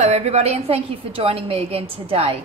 Hello everybody, and thank you for joining me again today.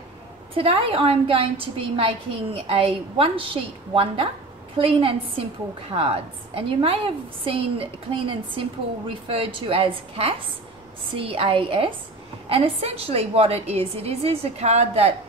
Today I'm going to be making a one sheet wonder clean and simple cards, and you may have seen clean and simple referred to as CAS, C-A-S, and essentially what it is a card that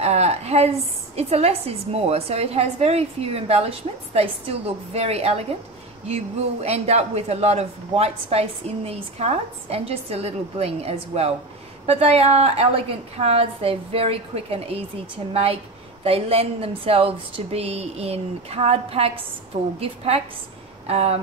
it's a less is more, so it has very few embellishments. They still look very elegant. You will end up with a lot of white space in these cards and just a little bling as well. But they are elegant cards. They're very quick and easy to make. They lend themselves to be in card packs for gift packs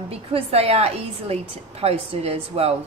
because they are easily posted as well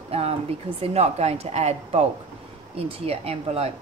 because they're not going to add bulk into your envelope.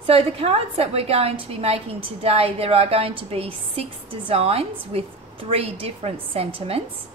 So the cards that we're going to be making today, there are going to be 6 designs with 3 different sentiments.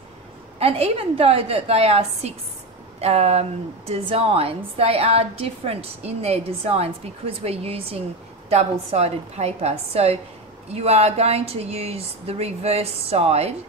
And even though that they are 6 designs, they are different in their designs because we're using double-sided paper. So you are going to use the reverse side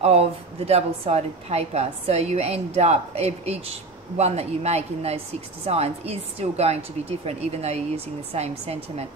of the double-sided paper. So you end up, each one that you make in those 6 designs is still going to be different even though you're using the same sentiment.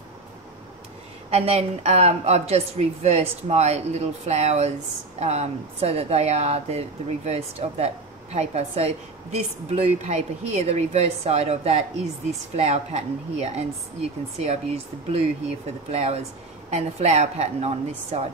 And then I've just reversed my little flowers so that they are the reversed of that paper. So this blue paper here, the reverse side of that is this flower pattern here. And you can see I've used the blue here for the flowers and the flower pattern on this side.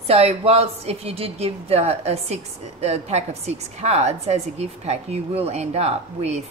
So whilst if you did give a pack of 6 cards as a gift pack, you will end up with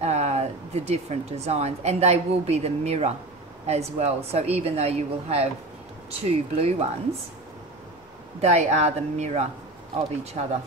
the different designs, and they will be the mirror as well. So even though you will have 2 blue ones, they are the mirror of each other.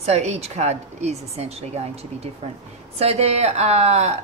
So each card is essentially going to be different. So there are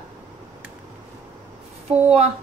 4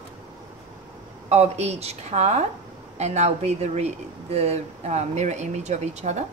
of each card, and they'll be the mirror image of each other.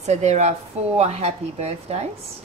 So there are 4 happy birthdays.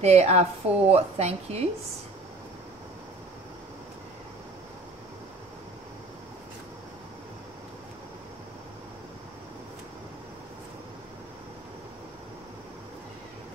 There are 4 thank yous.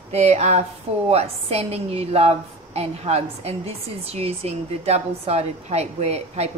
There are 4 sending you love and hugs, and this is using the double-sided paper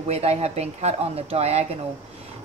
where they have been cut on the diagonal.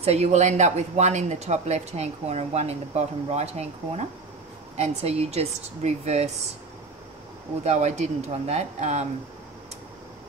So you will end up with 1 in the top left-hand corner and 1 in the bottom right-hand corner. And so you just reverse, although I didn't on that. I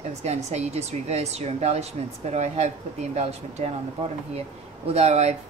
was going to say you just reverse your embellishments, but I have put the embellishment down on the bottom here, although I've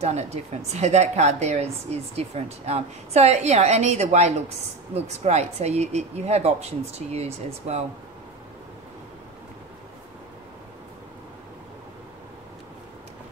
done it different. So that card there is different. So, you know, and either way looks great. So you have options to use as well.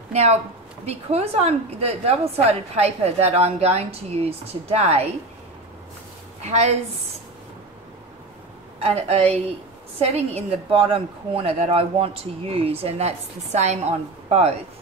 Now, because the double-sided paper that I'm going to use today has a setting in the bottom corner that I want to use, and that's the same on both.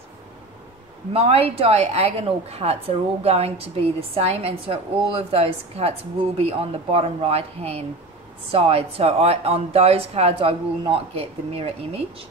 My diagonal cuts are all going to be the same, and so all of those cuts will be on the bottom right hand side. So on those cards I will not get the mirror image,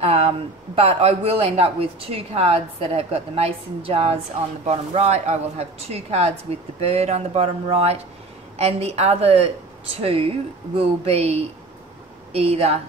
but I will end up with 2 cards that have got the mason jars on the bottom right. I will have 2 cards with the bird on the bottom right, and the other 2 will be either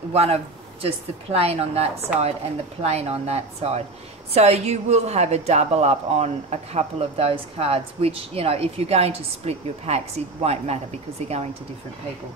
one of just the plain on that side and the plain on that side. So you will have a double up on a couple of those cards, which, you know, if you're going to split your packs, it won't matter because they're going to different people.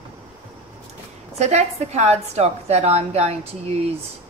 So that's the cardstock that I'm going to use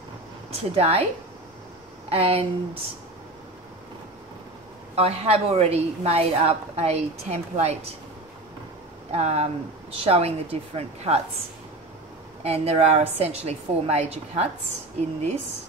today, and I have already made up a template showing the different cuts, and there are essentially 4 major cuts in this,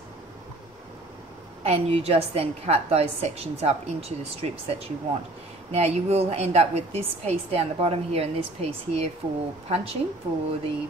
and you just then cut those sections up into the strips that you want. Now you will end up with this piece down the bottom here and this piece here for punching for the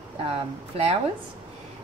flowers,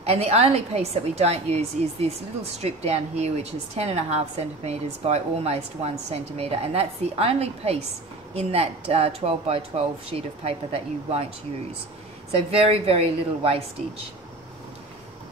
and the only piece that we don't use is this little strip down here, which is 10.5 centimetres by almost 1 centimetre, and that's the only piece in that 12 by 12 sheet of paper that you won't use. So very, very little wastage.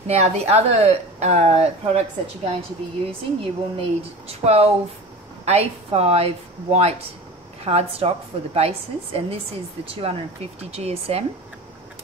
Now the other products that you're going to be using, you will need 12 A5 white cardstock for the bases, and this is the 250 GSM,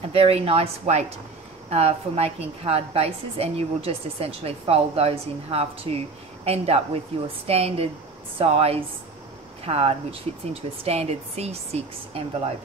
a very nice weight for making card bases, and you will just essentially fold those in half to end up with your standard size card, which fits into a standard C6 envelope.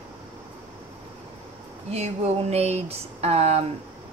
You will need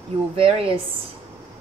your various,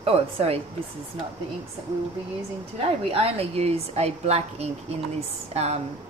oh sorry, this is not the inks that we will be using today. We only use a black ink in this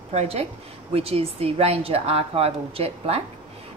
project, which is the Ranger Archival Jet Black.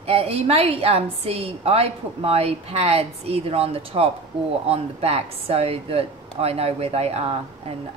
You may see I put my pads either on the top or on the back so that I know where they are and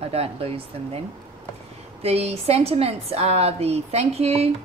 I don't lose them then. The sentiments are the thank you,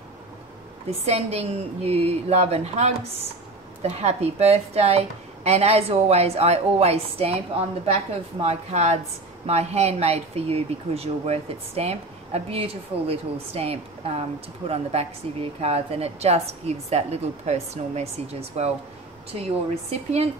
the sending you love and hugs, the happy birthday, and as always, I always stamp on the back of my cards my handmade for you because you're worth it stamp. A beautiful little stamp to put on the backs of your cards, and it just gives that little personal message as well to your recipient.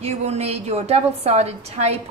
You will need your double-sided tape,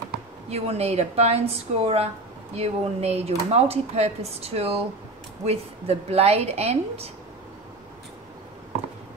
you will need a bone scorer, you will need your multi-purpose tool with the blade end,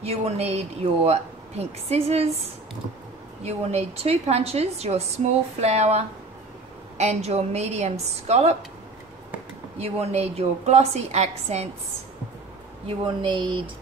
you will need your pink scissors, you will need 2 punches, your small flower and your medium scallop. You will need your Glossy Accents, you will need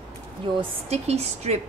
your sticky strip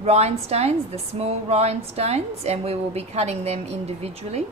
rhinestones, the small rhinestones, and we will be cutting them individually.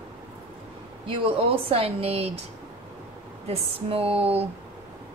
You will also need the small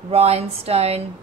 rhinestone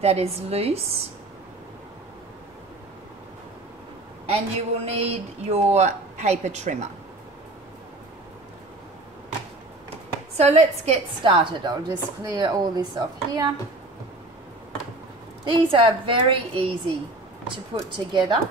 that is loose, and you will need your paper trimmer. So let's get started. I'll just clear all this off here. These are very easy to put together.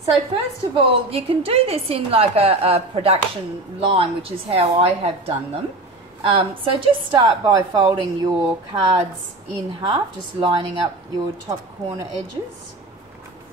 So first of all, you can do this in like a production line, which is how I have done them. So just start by folding your cards in half, just lining up your top corner edges,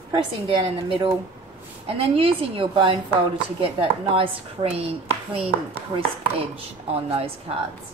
pressing down in the middle, and then using your bone folder to get that nice clean, crisp edge on those cards.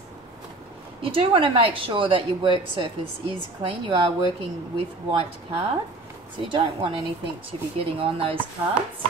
You do want to make sure that your work surface is clean. You are working with white card, so you don't want anything to be getting on those cards.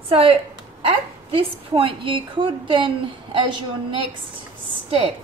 So at this point you could then, as your next step,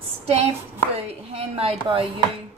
stamp the handmade by you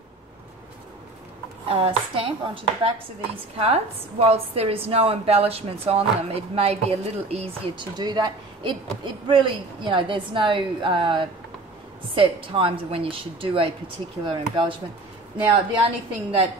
stamp onto the backs of these cards. Whilst there is no embellishments on them, it may be a little easier to do that. It really, you know, there's no set times of when you should do a particular embellishment. Now, the only thing that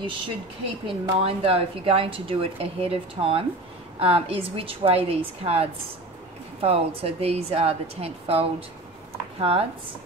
you should keep in mind, though, if you're going to do it ahead of time, is which way these cards fold. So these are the tent fold cards.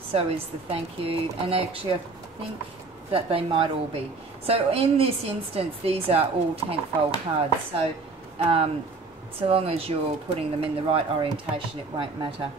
So is the thank you, and actually I think that they might all be. So in this instance, these are all tent fold cards. So so long as you're putting them in the right orientation, it won't matter.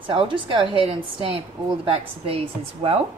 So I'll just go ahead and stamp all the backs of these as well,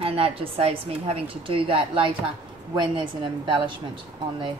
and that just saves me having to do that later when there's an embellishment on there.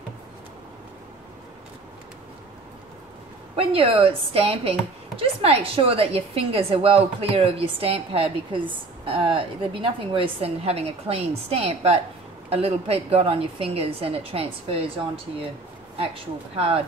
When you're stamping, just make sure that your fingers are well clear of your stamp pad, because there'd be nothing worse than having a clean stamp but a little bit got on your fingers and it transfers onto your actual card.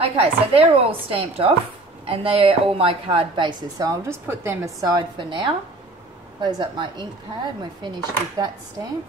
Okay, so they're all stamped off and they're all my card bases, so I'll just put them aside for now. Close up my ink pad and we're finished with that stamp.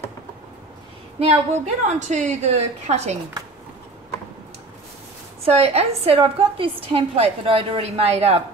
Now we'll get on to the cutting. So as I said, I've got this template that I'd already made up,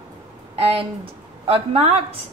and I've marked,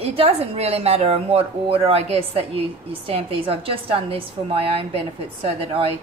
it doesn't really matter in what order I guess that you stamp these. I've just done this for my own benefit so that I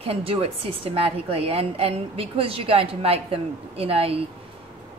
can do it systematically, and because you're going to make them in a,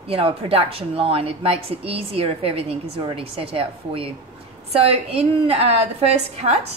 you know, a production line, it makes it easier if everything is already set out for you. So in the first cut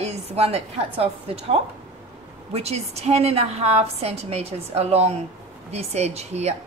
is the one that cuts off the top, which is 10.5 centimetres along this edge here,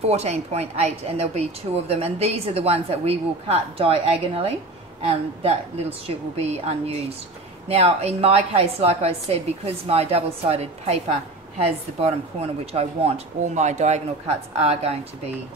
14.8, and there'll be 2 of them, and these are the ones that we will cut diagonally, and that little strip will be unused. Now in my case, like I said, because my double-sided paper has the bottom corner which I want, all my diagonal cuts are going to be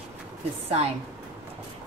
the same.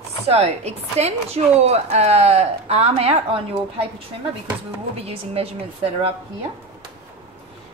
So extend your arm out on your paper trimmer, because we will be using measurements that are up here.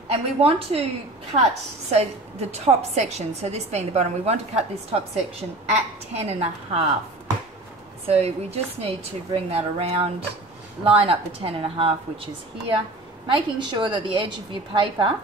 And we want to cut, so the top section, so this being the bottom, we want to cut this top section at 10.5. So we just need to bring that around, line up the 10.5, which is here, making sure that the edge of your paper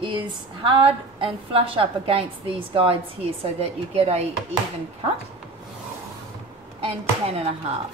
is hard and flush up against these guides here so that you get a even cut, and 10.5.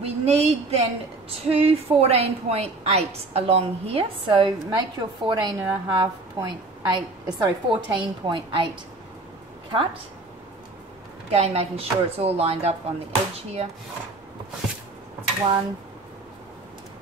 We need then two 14.8 along here, so make your 14.8 cut. Again, making sure it's all lined up on the edge here. That's one.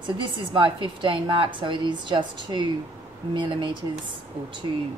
So this is my 15 mark, so it is just 2 millimeters or 2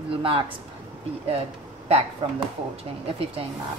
little marks back from the 15 mark.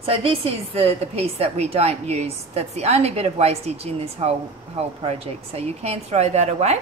So this is the piece that we don't use. That's the only bit of wastage in this whole project. So you can throw that away.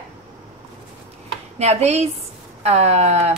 Now these are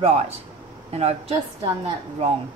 right, and I've just done that wrong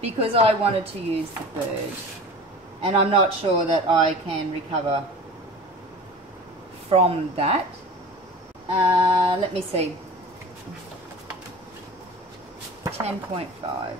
because I wanted to use the bird, and I'm not sure that I can recover from that. Let me see. 10.5.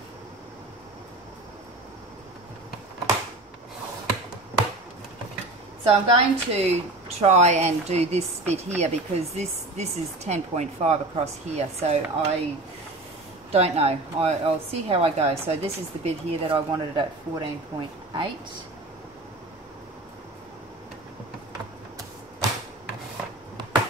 So I'm going to try and do this bit here, because this is 10.5 across here, so I don't know. I'll see how I go. So this is the bit here that I wanted at 14.8.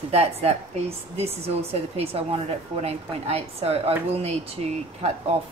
So that's that piece. This is also the piece I wanted at 14.8, so I will need to cut off,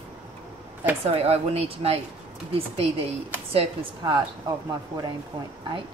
I will need to make this be the surplus part of my 14.8.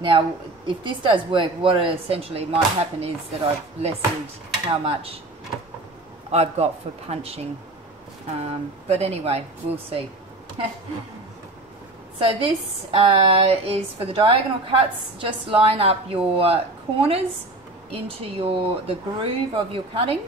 Now, if this does work, what essentially might happen is that I've lessened how much I've got for punching. But anyway, we'll see. So this is for the diagonal cuts. Just line up your corners into the groove of your cutting.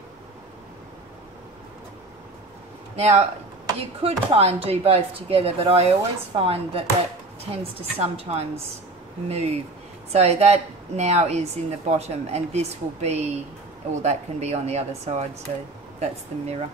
Now, you could try and do both together, but I always find that that tends to sometimes move. So that now is in the bottom, and this will be, or that can be on the other side, so that's the mirror.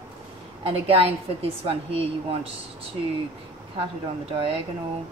And again, for this one here, you want to cut it on the diagonal,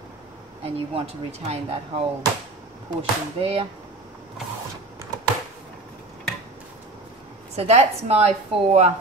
and you want to retain that whole portion there. So that's my 4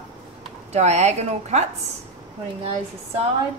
diagonal cuts, putting those aside.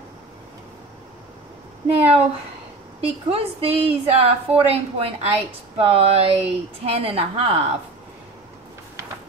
Now, because these are 14.8 by 10.5,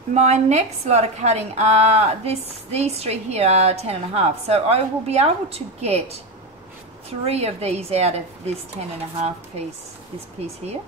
my next lot of cutting are these 3 here are 10.5, so I will be able to get 3 of these out of this 10.5 piece, this piece here.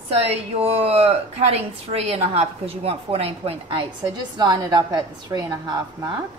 So you're cutting 3.5 because you want 14.8, so just line it up at the 3.5 mark.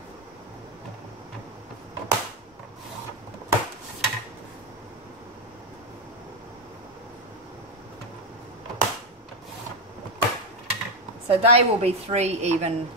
So they will be 3 even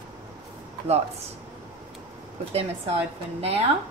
lots. Put them aside for now.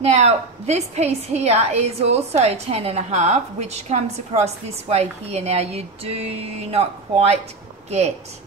Now this piece here is also 10.5, which comes across this way here. Now you do not quite get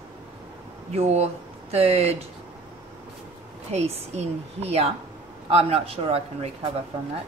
your 3rd piece in here. I'm not sure I can recover from that.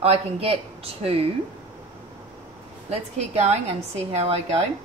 I can get 2. Let's keep going and see how I go.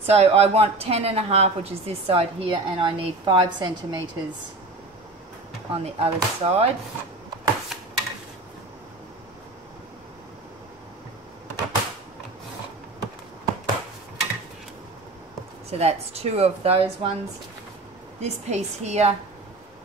So I want 10.5, which is this side here, and I need 5 centimeters on the other side. So that's 2 of those ones. This piece here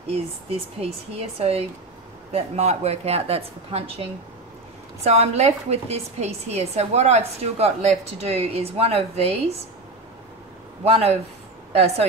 is this piece here, so that might work out. That's for punching. So I'm left with this piece here. So what I've still got left to do is one of these,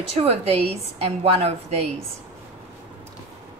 two of these and one of these.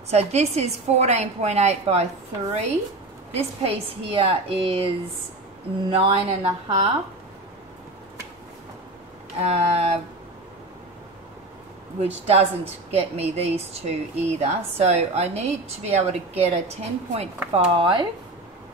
So this is 14.8 by 3. This piece here is 9.5, which doesn't get me these two either. So I need to be able to get a 10.5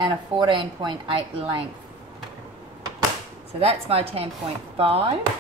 and a 14.8 length. So that's my 10.5.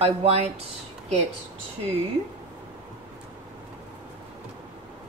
I won't get 2.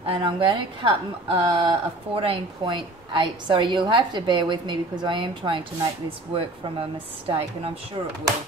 And I'm going to cut a 14.8. Sorry, you'll have to bear with me because I am trying to make this work from a mistake, and I'm sure it will.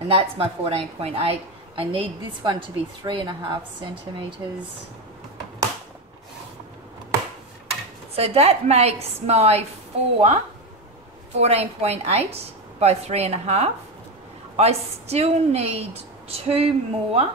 And that's my 14.8. I need this one to be 3.5 centimetres. So that makes my 14.8 by 3.5. I still need 2 more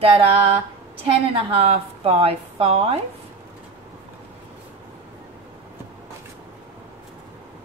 that are 10.5 by 5.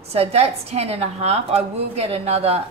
So that's 10.5. I will get another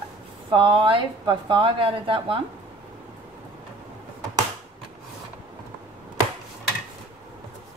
5 by 5 out of that one.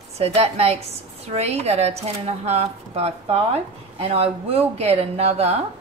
So that makes 3 that are 10.5 by 5, and I will get another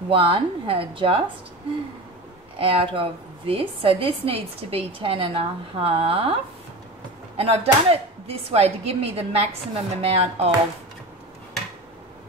one just out of this. So this needs to be 10.5, and I've done it this way to give me the maximum amount of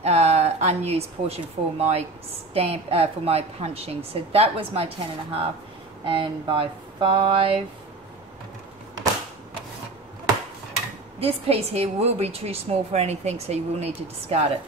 unused portion for my stamp, for my punching. So that was my 10.5, and by 5. This piece here will be too small for anything, so you will need to discard it.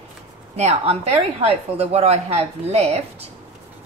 Now, I'm very hopeful that what I have left,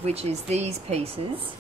which is these pieces,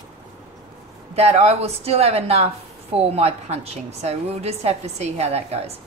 that I will still have enough for my punching. So we'll just have to see how that goes.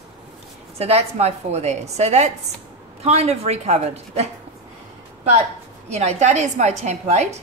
So that's my 4 there. So that's kind of recovered. But, you know, that is my template.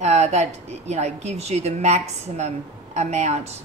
That, you know, gives you the maximum amount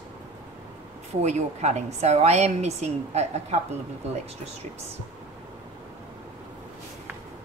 for your cutting. So I am missing a couple of little extra strips.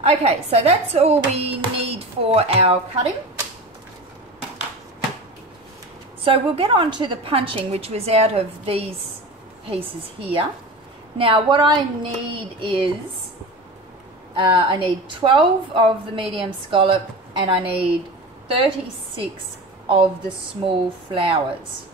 Okay, so that's all we need for our cutting. So we'll get on to the punching, which was out of these pieces here. Now what I need is, I need 12 of the medium scallop, and I need 36 of the small flowers.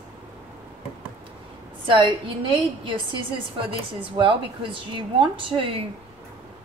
So you need your scissors for this as well, because you want to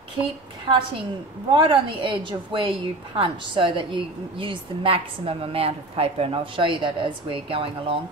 keep cutting right on the edge of where you punch so that you use the maximum amount of paper, and I'll show you that as we're going along.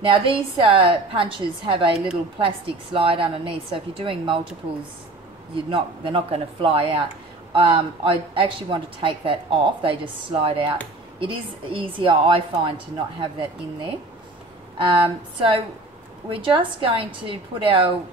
Now these punches have a little plastic slide underneath, so if you're doing multiples, they're not going to fly out. I actually want to take that off. They just slide out. It is easier, I find, to not have that in there. So we're just going to put our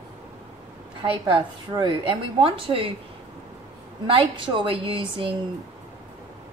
paper through, and we want to make sure we're using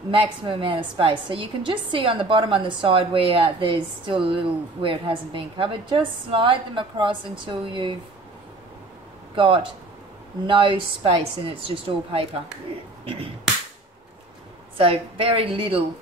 maximum amount of space. So you can just see on the bottom on the side where there's still a little where it hasn't been covered. Just slide them across until you've got no space and it's just all paper. So very little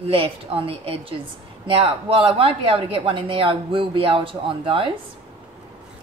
left on the edges. Now, while I won't be able to get one in there, I will be able to on those.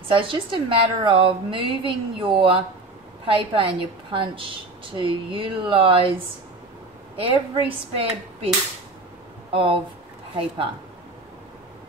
So it's just a matter of moving your paper and your punch to utilize every spare bit of paper.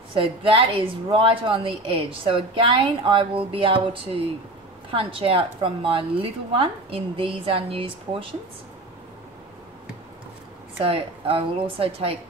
So that is right on the edge. So again, I will be able to punch out from my little one in these unused portions. So I will also take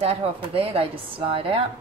that off of there, they just slide out.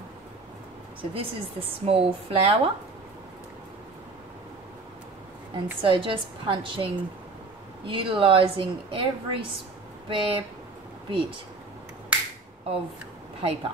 So this is the small flower. And so just punching, utilizing every spare bit of paper.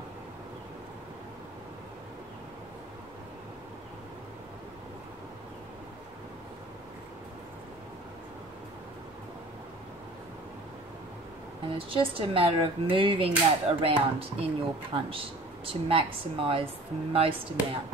And it's just a matter of moving that around in your punch to maximize the most amount.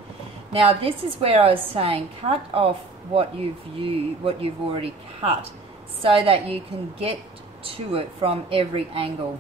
Now this is where I was saying cut off what you've already cut so that you can get to it from every angle.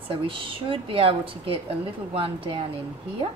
So we should be able to get a little one down in here,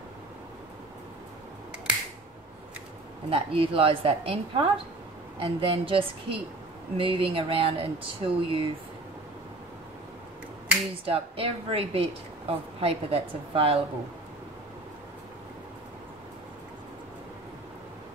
and that utilise that end part, and then just keep moving around until you've used up every bit of paper that's available.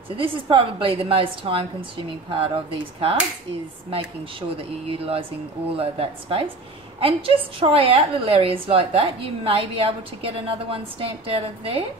So this is probably the most time consuming part of these cards, is making sure that you're utilising all of that space. And just try out little areas like that. You may be able to get another one stamped out of there.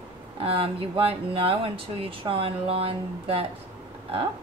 You won't know until you try and line that up.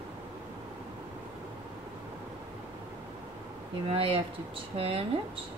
You may have to turn it.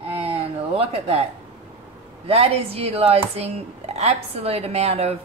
And look at that. That is utilising the absolute amount of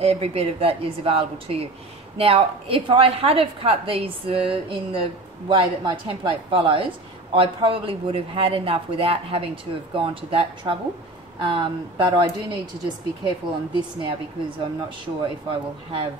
every bit of that is available to you. Now, if I had have cut these in the way that my template follows, I probably would have had enough without having to have gone to that trouble. But I do need to just be careful on this now, because I'm not sure if I will have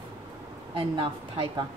enough paper.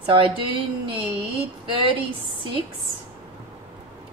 So I do need 36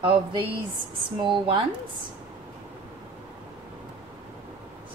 of these small ones.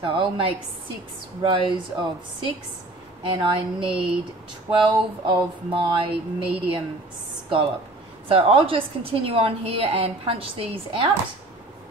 So I'll make 6 rows of 6, and I need 12 of my medium scallop. So I'll just continue on here and punch these out,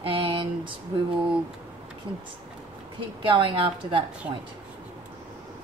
and we will keep going after that point.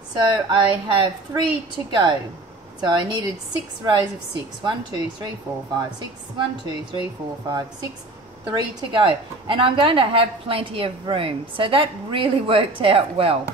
So I have 3 to go. So I needed 6 rows of 6. 1, 2, 3, 4, 5, 6. 1, 2, 3, 4, 5, 6. 3 to go. And I'm going to have plenty of room. So that really worked out well.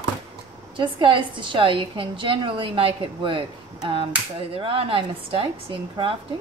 Just goes to show you can generally make it work. So there are no mistakes in crafting.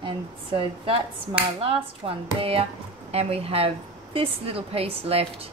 And so that's my last one there. And we have this little piece left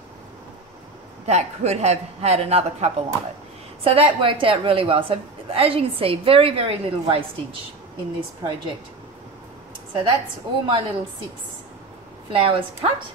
that could have had another couple on it. So that worked out really well. So as you can see, very, very little wastage in this project. So that's all my little 6 flowers cut,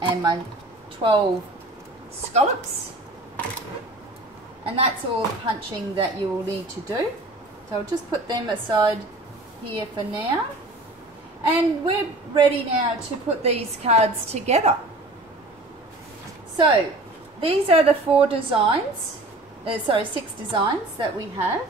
and my 12 scallops. And that's all the punching that you will need to do. So I'll just put them aside here for now. And we're ready now to put these cards together. So these are the 4 designs, 6 designs that we have.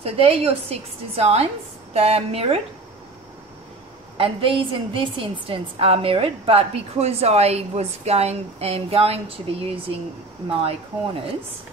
So they're your 6 designs. They are mirrored. And these in this instance are mirrored, but because I am going to be using my corners,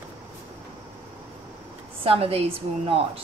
some of these will not,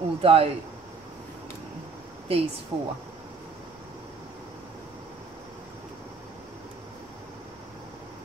although these 4.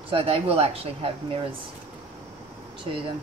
So they will actually have mirrors to them.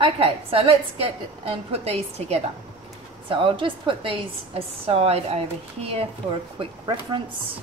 Okay, so let's get and put these together. So I'll just put these aside over here for a quick reference.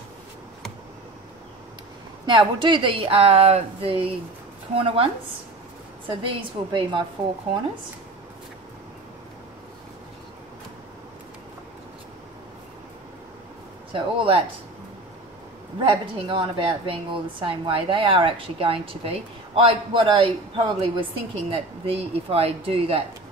Now we'll do the corner ones. So these will be my 4 corners. So all that rabbiting on about being all the same way, they are actually going to be. What I probably was thinking that if I do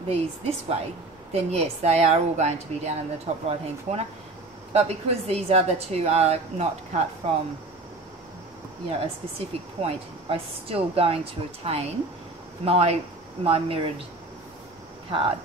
these this way, then yes, they are all going to be down in the top right hand corner. But because these other 2 are not cut from, you know, a specific point, I'm still going to attain my mirrored card.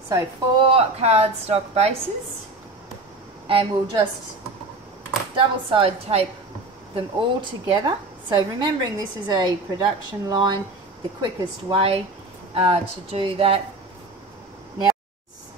So 4 cardstock bases, and we'll just double side tape them all together. So remembering this is a production line, the quickest way to do that. Now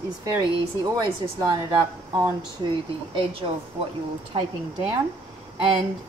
is very easy. Always just line it up onto the edge of what you're taping down, and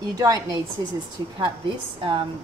you don't need scissors to cut this.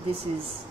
This is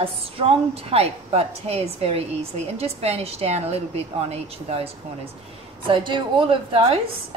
a strong tape but tears very easily, and just burnish down a little bit on each of those corners. So do all of those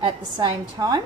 at the same time.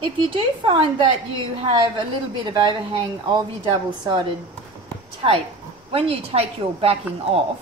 If you do find that you have a little bit of overhang of your double-sided tape, when you take your backing off,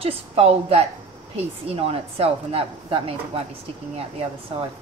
just fold that piece in on itself, and that means it won't be sticking out the other side.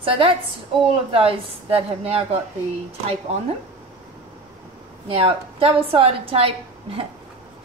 So that's all of those that have now got the tape on them. Now, double-sided tape,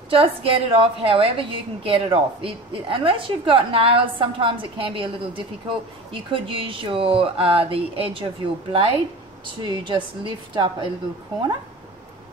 just get it off however you can get it off. Unless you've got nails, sometimes it can be a little difficult. You could use your the edge of your blade to just lift up a little corner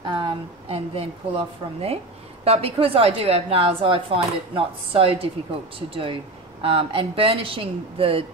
and then pull off from there. But because I do have nails, I find it not so difficult to do. And burnishing the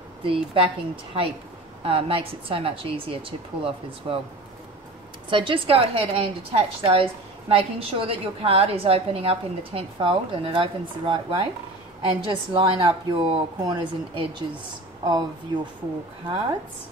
backing tape makes it so much easier to pull off as well. So just go ahead and attach those, making sure that your card is opening up in the tent fold and it opens the right way. And just line up your corners and edges of your 4 cards.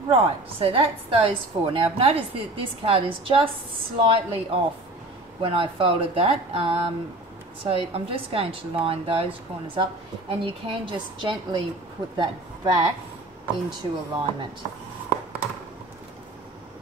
Right, so that's those 4. Now I've noticed that this card is just slightly off when I folded that. So I'm just going to line those corners up, and you can just gently put that back into alignment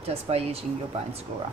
just by using your bone scorer.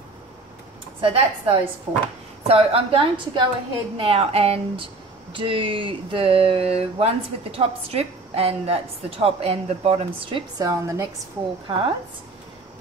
So that's those 4. So I'm going to go ahead now and do the ones with the top strip, and that's the top and the bottom strip, so on the next 4 cards.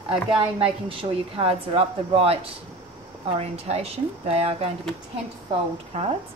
Again, making sure your cards are up the right orientation. They are going to be tent fold cards.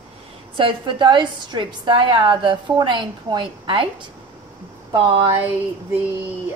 So for those strips, they are the 14.8 by the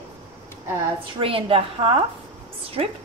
3.5 strip.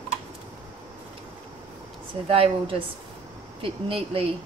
So they will just fit neatly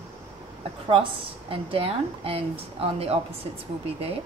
across and down, and on the opposites will be there.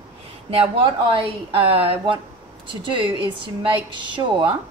Now what I want to do is to make sure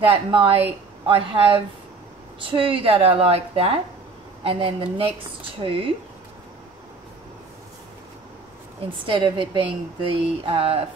that I have 2 that are like that, and then the next 2, instead of it being the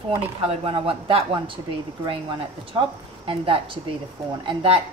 fawny coloured one, I want that one to be the green one at the top and that to be the fawn, and that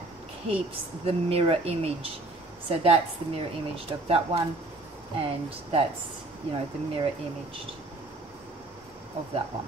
keeps the mirror image. So that's the mirror image of that one, and that's, you know, the mirror imaged of that one.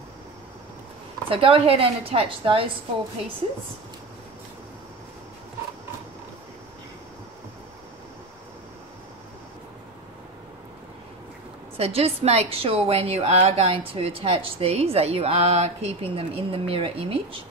So go ahead and attach those 4 pieces. So just make sure when you are going to attach these that you are keeping them in the mirror image.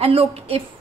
And look, if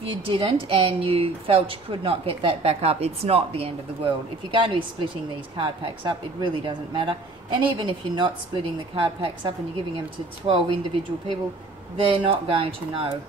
you didn't and you felt you could not get that back up, it's not the end of the world. If you're going to be splitting these card packs up, it really doesn't matter. And even if you're not splitting the card packs up and you're giving them to 12 individual people, they're not going to know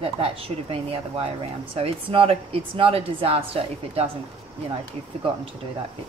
that that should have been the other way around. So it's not a disaster if it doesn't, you know, if you've forgotten to do that bit.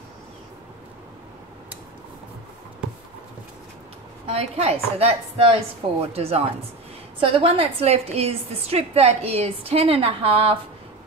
Okay, so that's those 4 designs. So the one that's left is the strip that is 10.5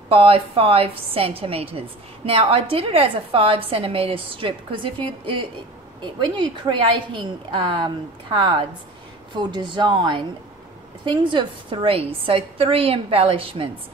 by 5 centimeters. Now I did it as a 5 centimeter strip because if you, when you're creating cards for design, things of 3, so 3 embellishments.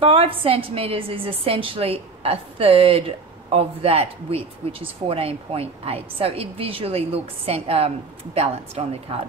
5 centimeters is essentially a third of that width, which is 14.8. So it visually looks balanced on the card.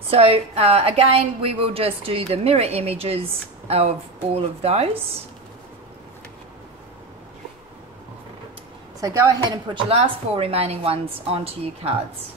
So again, we will just do the mirror images of all of those. So go ahead and put your last 4 remaining ones onto your cards.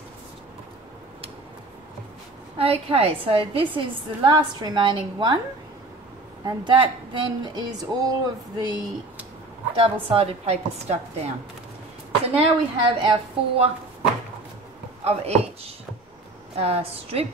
Okay, so this is the last remaining one, and that then is all of the double-sided paper stuck down. So now we have our 4 of each strip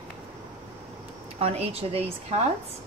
on each of these cards,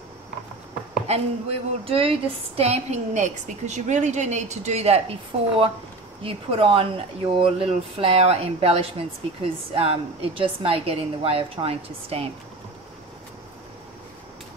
and we will do the stamping next, because you really do need to do that before you put on your little flower embellishments, because it just may get in the way of trying to stamp.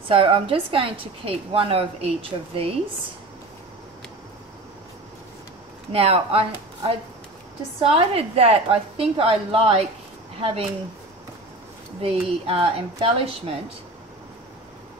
So I'm just going to keep 1 of each of these. Now I decided that I think I like having the embellishment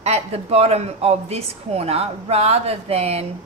at the bottom of this corner rather than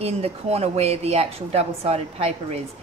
in the corner where the actual double-sided paper is.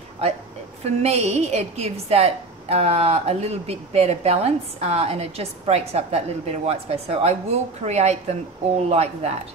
For me, it gives that a little bit better balance, and it just breaks up that little bit of white space. So I will create them all like that.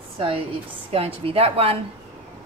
So it's going to be that one,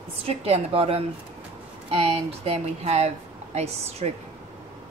the strip down the bottom, and then we have a strip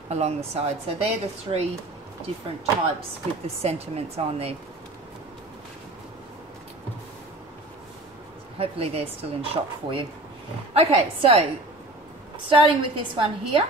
along the side. So they're the three different types with the sentiments on there. Hopefully they're still in shot for you. Okay, so starting with this one here,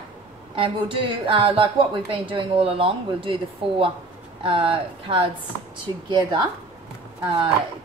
and we'll do like what we've been doing all along. We'll do the 4 cards together,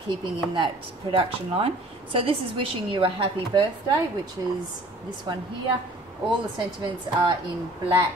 keeping in that production line. So this is wishing you a happy birthday, which is this one here. All the sentiments are in black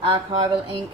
Archival ink.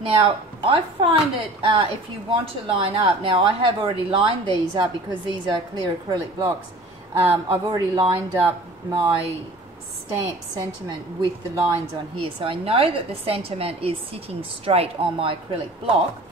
Now I find it, if you want to line up, now I have already lined these up because these are clear acrylic blocks. I've already lined up my stamp sentiment with the lines on here, so I know that the sentiment is sitting straight on my acrylic block.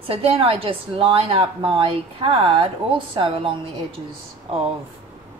So then I just line up my card also along the edges of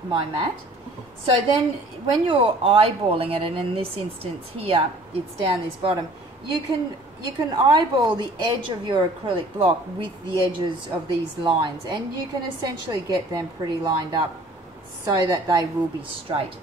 my mat. So then when you're eyeballing it, and in this instance here it's down this bottom, you can eyeball the edge of your acrylic block with the edges of these lines, and you can essentially get them pretty lined up so that they will be straight.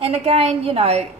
And again, you know,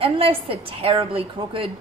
unless they're terribly crooked,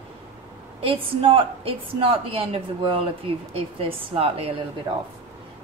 it's not the end of the world if they're slightly a little bit off.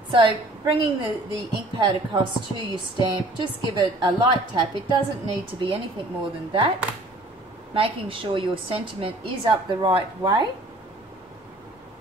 So bringing the ink pad across to your stamp, just give it a light tap. It doesn't need to be anything more than that. Making sure your sentiment is up the right way,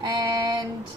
and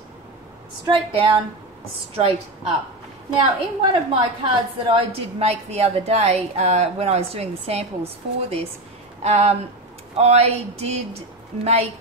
straight down, straight up. Now in one of my cards that I did make the other day, when I was doing the samples for this, I did make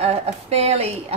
a fairly,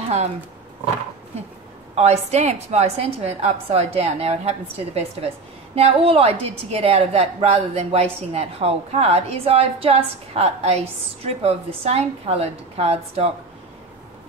I stamped my sentiment upside down. Now it happens to the best of us. Now all I did to get out of that, rather than wasting that whole card, is I've just cut a strip of the same coloured cardstock,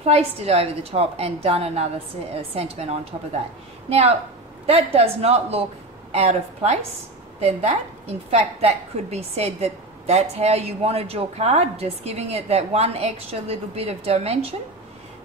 placed it over the top, and done another sentiment on top of that. Now that does not look out of place than that. In fact, that could be said that that's how you wanted your card, just giving it that one extra little bit of dimension.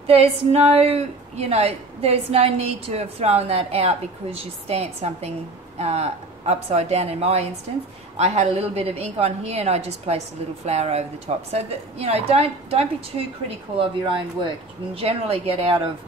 There's no, you know, there's no need to have thrown that out because you stamped something upside down. In my instance, I had a little bit of ink on here and I just placed a little flower over the top. So that, you know, don't be too critical of your own work. You can generally get out of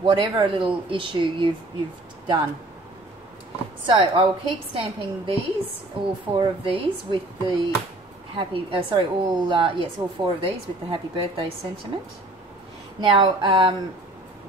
whatever little issue you've done. So I will keep stamping these, all 4 of these, with the happy, all 4 of these with the happy birthday sentiment. Now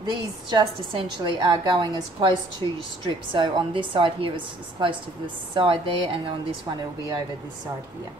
these just essentially are going as close to your strip. So on this side here is as close to this side there, and on this one it'll be over this side here.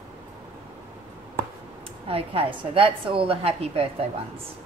Okay, so that's all the happy birthday ones.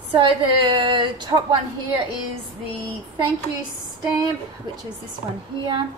So the top one here is the thank you stamp, which is this one here.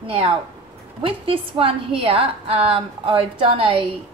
Now, with this one here, I've done a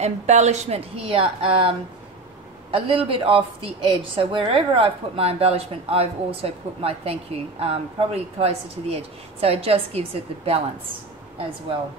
embellishment here, a little bit off the edge. So wherever I've put my embellishment, I've also put my thank you, probably closer to the edge. So it just gives it the balance as well.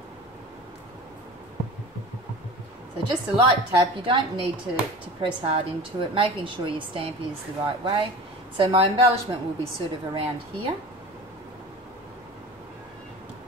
So just a light tap, you don't need to press hard into it, making sure your stamp is the right way. So my embellishment will be sort of around here.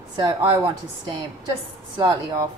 So I want to stamp just slightly off,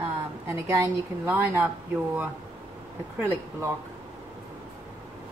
and again you can line up your acrylic block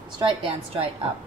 straight down, straight up.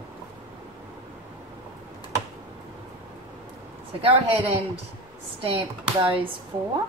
So go ahead and stamp those 4.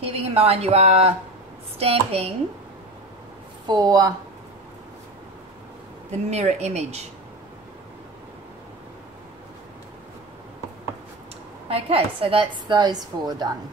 Keeping in mind you are stamping for the mirror image. Okay, so that's those 4 done.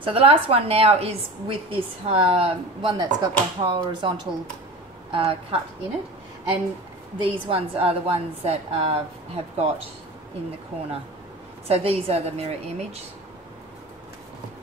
So the last one now is with this one that's got the horizontal cut in it, and these ones are the ones that have got in the corner. So these are the mirror image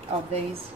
of these.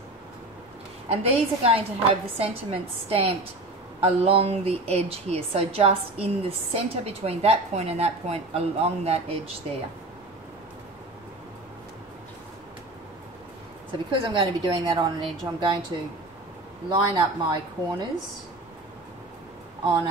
And these are going to have the sentiments stamped along the edge here, so just in the center between that point and that point, along that edge there. So because I'm going to be doing that on an edge, I'm going to line up my corners on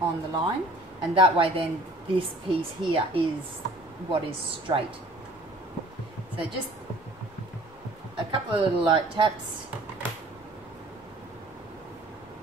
the line, and that way then this piece here is what is straight. So just a couple of little light taps,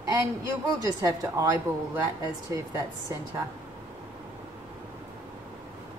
and you will just have to eyeball that as to if that's center.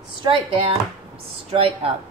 Straight down, straight up.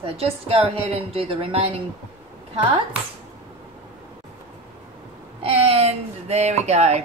So just go ahead and do the remaining cards. And there we go.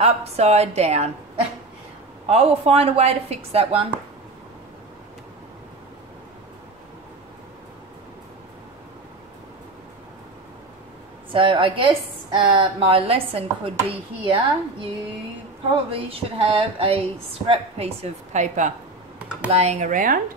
Upside down. I will find a way to fix that one. So I guess my lesson could be here. You probably should have a scrap piece of paper laying around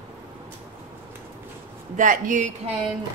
that you can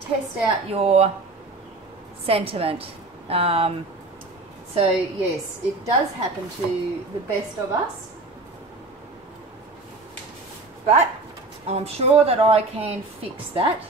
test out your sentiment. So yes, it does happen to the best of us, but I'm sure that I can fix that.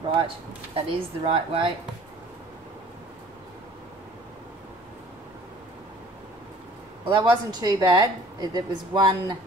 Right, that is the right way. Well, that wasn't too bad. It was one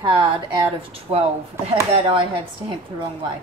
card out of 12 that I have stamped the wrong way.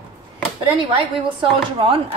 But anyway, we will soldier on.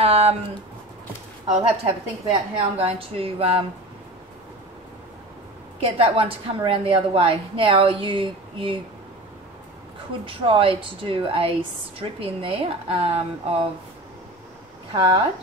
I'll have to think about how I'm going to get that one to come around the other way. Now you could try to do a strip in there of card,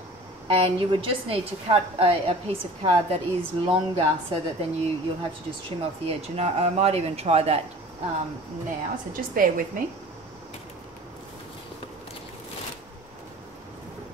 and you would just need to cut a piece of card that is longer, so that then you'll have to just trim off the edge. And I might even try that now, so just bear with me.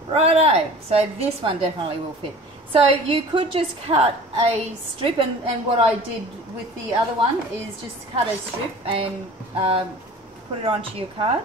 Righto, so this one definitely will fit. So you could just cut a strip, and what I did with the other one is just cut a strip and put it onto your card,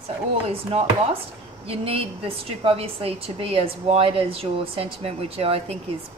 so all is not lost. You need the strip obviously to be as wide as your sentiment, which I think is,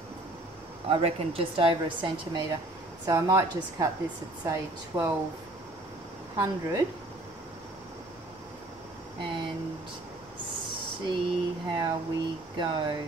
I reckon, just over a centimetre. So I might just cut this at say 1200 and see how we go.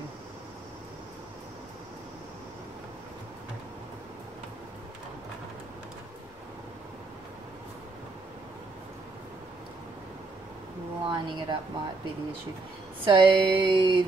Lining it up might be the issue. So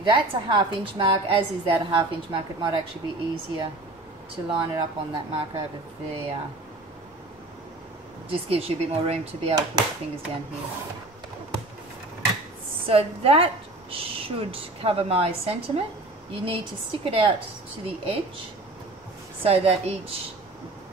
that's a 1/2 inch mark, as is that a 1/2 inch mark. It might actually be easier to line it up on that mark over there. Just gives you a bit more room to be able to put your fingers down here. So that should cover my sentiment. You need to stick it out to the edge so that each,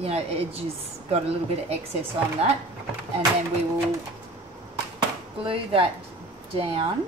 edge has got a little bit of excess on that, and then we will glue that down.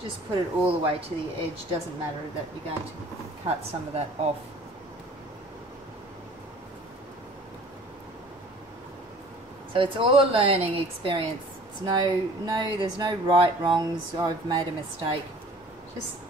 Just put it all the way to the edge. Doesn't matter that you're going to cut some of that off. So it's all a learning experience. It's there's no right, wrongs, I've made a mistake. Just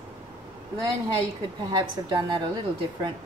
learn how you could perhaps have done that a little different.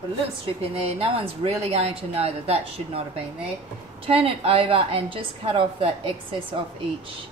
Put a little strip in there. No one's really going to know that that should not have been there. Turn it over and just cut off that excess off each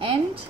end,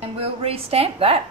and we'll re-stamp that.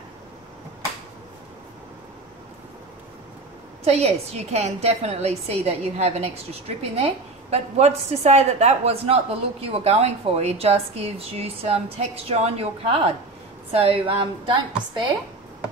So yes, you can definitely see that you have an extra strip in there, but what's to say that that was not the look you were going for? It just gives you some texture on your card. So don't despair.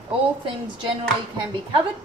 All things generally can be covered.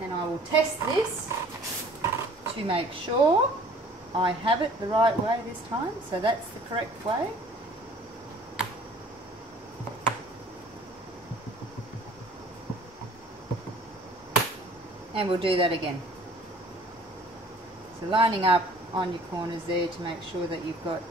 And I will test this to make sure I have it the right way this time. So that's the correct way. And we'll do that again. So lining up on your corners there to make sure that you've got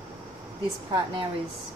this part now is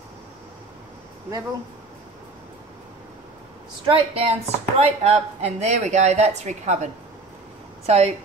level, straight down, straight up, and there we go, that's recovered. So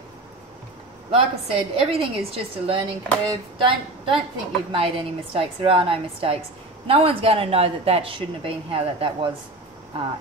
like I said, everything is just a learning curve. Don't think you've made any mistakes. There are no mistakes. No one's going to know that that shouldn't have been how that was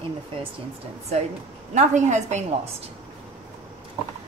in the first instance. So nothing has been lost.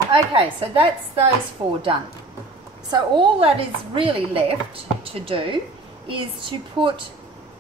Okay, so that's those 4 done. So all that is really left to do is to put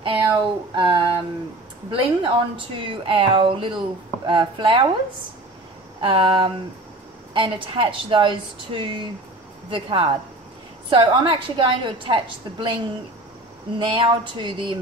our bling onto our little flowers and attach those to the card. So I'm actually going to attach the bling now to the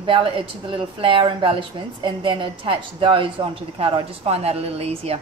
little flower embellishments, and then attach those onto the card. I just find that a little easier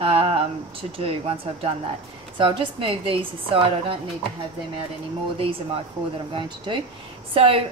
to do once I've done that. So I'll just move these aside. I don't need to have them out anymore. These are my 4 that I'm going to do. So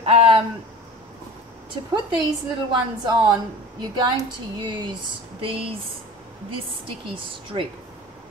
to put these little ones on, you're going to use this sticky strip,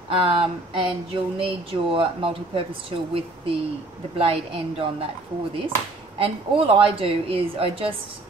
and you'll need your multi-purpose tool with the blade end on that for this. And all I do is I just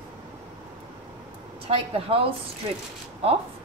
take the whole strip off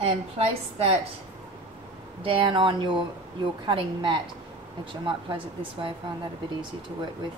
and place that down on your cutting mat. Actually, I might place it this way. I find that a bit easier to work with.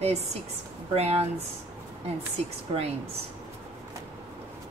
There's 6 browns and 6 greens.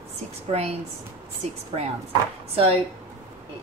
6 greens, 6 browns. So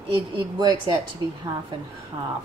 it works out to be half and half.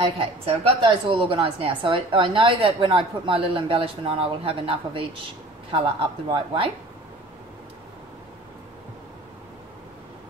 Okay, so I've got those all organised now. So I know that when I put my little embellishment on, I will have enough of each colour up the right way.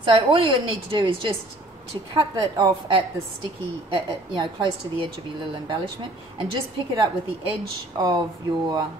So all you would need to do is just to cut that off at the sticky, you know, close to the edge of your little embellishment, and just pick it up with the edge of your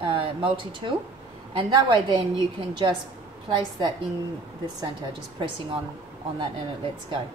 multi-tool, and that way then you can just place that in the centre, just pressing on that, and it lets go.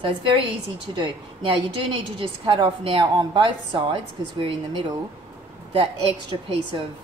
So it's very easy to do. Now you do need to just cut off now on both sides, because we're in the middle, that extra piece of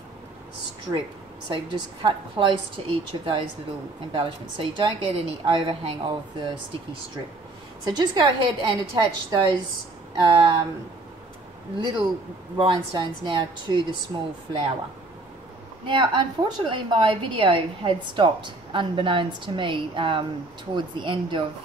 strip. So just cut close to each of those little embellishments so you don't get any overhang of the sticky strip. So just go ahead and attach those little rhinestones now to the small flower. Now unfortunately my video had stopped, unbeknownst to me, towards the end of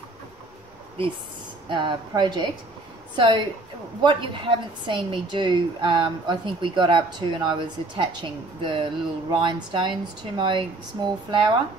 this project. So what you haven't seen me do, I think we got up to, and I was attaching the little rhinestones to my small flower.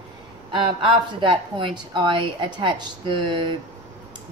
After that point I attached the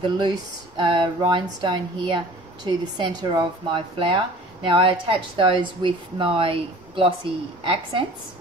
loose rhinestone here to the centre of my flower. Now I attached those with my Glossy Accents,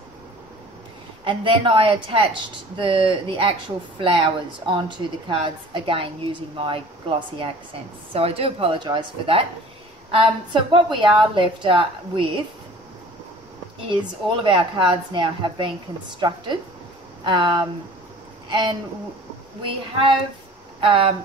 and then I attached the actual flowers onto the cards, again using my Glossy Accents. So I do apologise for that. So what we are left with is all of our cards now have been constructed, and we have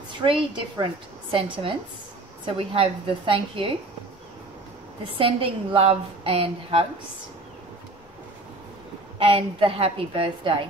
3 different sentiments. So we have the thank you, the sending love and hugs, and the happy birthday.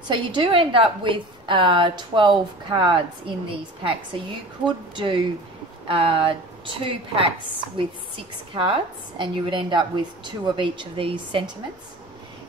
So you do end up with 12 cards in these packs. So you could do 2 packs with 6 cards, and you would end up with 2 of each of these sentiments.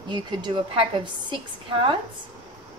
You could do a pack of 6 cards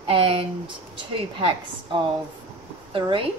and 2 packs of 3,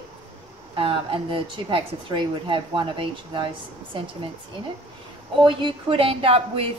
and the 2 packs of 3 would have 1 of each of those sentiments in it. Or you could end up with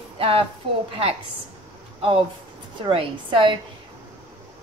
4 packs of 3. So,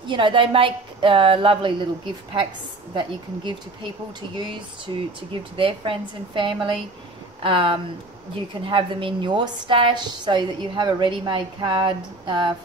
you know, they make lovely little gift packs that you can give to people to use, to give to their friends and family. You can have them in your stash so that you have a ready-made card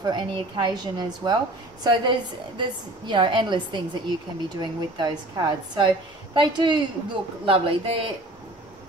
for any occasion as well. So there's you know, endless things that you can be doing with those cards. So they do look lovely. They're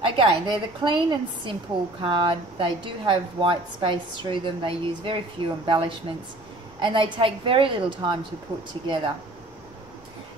the clean and simple card. They do have white space through them. They use very few embellishments, and they take very little time to put together.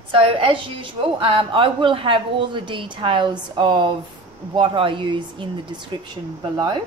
So as usual, I will have all the details of what I use in the description below.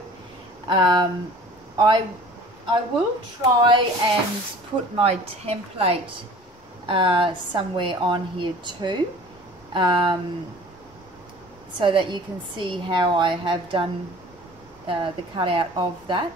I will try and put my template so that you can see how I have done the cutout of that.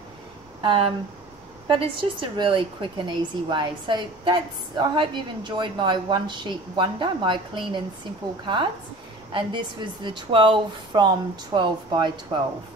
But it's just a really quick and easy way. So that's, I hope you've enjoyed my one sheet wonder, my clean and simple cards. And this was the 12 from 12 by 12.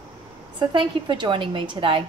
So thank you for joining me today.